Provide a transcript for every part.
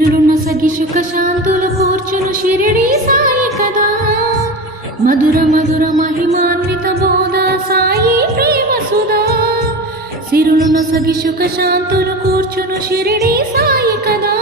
సిరులున్న సగి సుఖ శాంతులు కూర్చును షిరిడి సాయి కదా. మధుర మధుర మహిమాన్విత బోధ సాయి ప్రేమ సుధా. సిరులున్న సగి సుఖ శాంతులు కూర్చును షిరిడి సాయి కదా.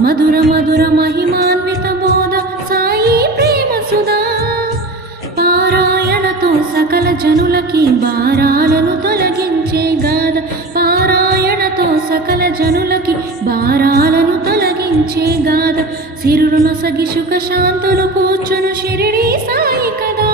మధుర మధుర మహిమాన్విత బోధ సాయి ప్రేమ సుధా. పారాయణతో సకల జనులకి భారాలను తొలగించే గాథ. పారాయణతో సకల జనులకి భారాలను తొలగించే గాథ. సిరులున సగి సుఖ శాంతులు కూర్చును షిరిడి సాయి కదా.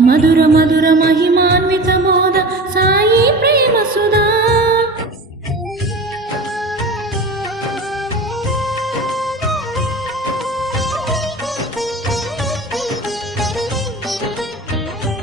మధుర మధుర మహిమాన్విత బోధ సాయి ప్రేమ సుధా.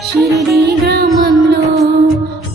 షిరిడి గ్రామంలో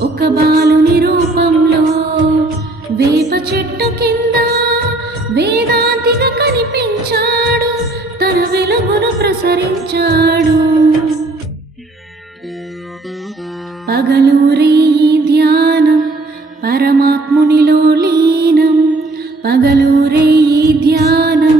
ఒక బాలుని రూపంలో వేప చెట్టు కింద వేదాంతిగా కనిపించాడు. తన వెలుగును ప్రసరించాడు. పగలు రేయి ధ్యానం పరమాత్మునిలో లీనం. పగలు రేయి ధ్యానం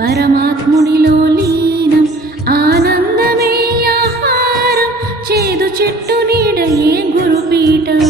పరమాత్మునిలో లీనం. ఆనందమే ఆహారం చేదు చెట్టు నీడయే గురుపీఠం.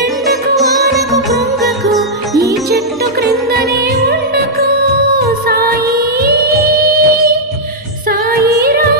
ఎండకు వానకు కృంగకు ఈ చెట్టు క్రిందనే ఉండకు. సాయి సాయి రా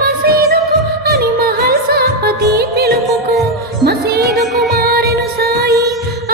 మసీదుకు అని మహల్ సాపతి పిలుపుకు. మసీదుకు మారెను సాయి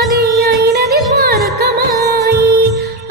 అది అయినది ద్వారకమాయి.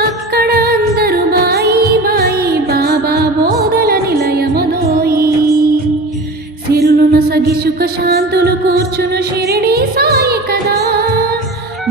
అక్కడ అందరూ బాయి బాయి బాబా బోధల నిలయమదోయి. సిరులున సగి సుఖ శాంతులు కూర్చును షిరిడి సాయి కదా.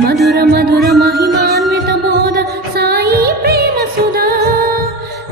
మధుర మధుర మహిమాన్విత బోధ సాయి ప్రేమ సుధా.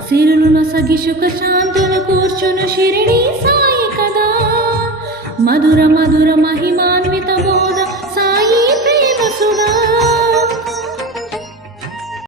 సిరులున సగి సుఖ శాంతులు కూర్చును షిరిడి సాయి కదా. మధుర మధుర మహిమ